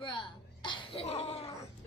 Bruh.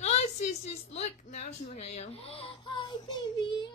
Oh, she's just, look. Now she's looking at you. Hi, baby.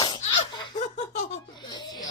Oh, that's cute.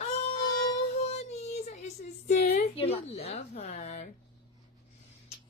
Oh, honey, is that your sister? You love her.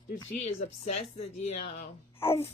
Dude, she is obsessed with you. Oh,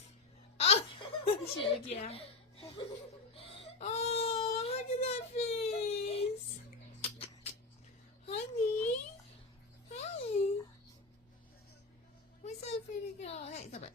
she's like, yeah. Oh, look at that face. Honey. Hi. Who's that pretty girl? Hey, stop it.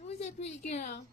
Who's that pretty girl?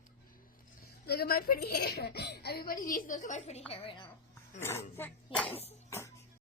Look at my pretty hair. Everybody needs to look at my pretty hair right now. Yes.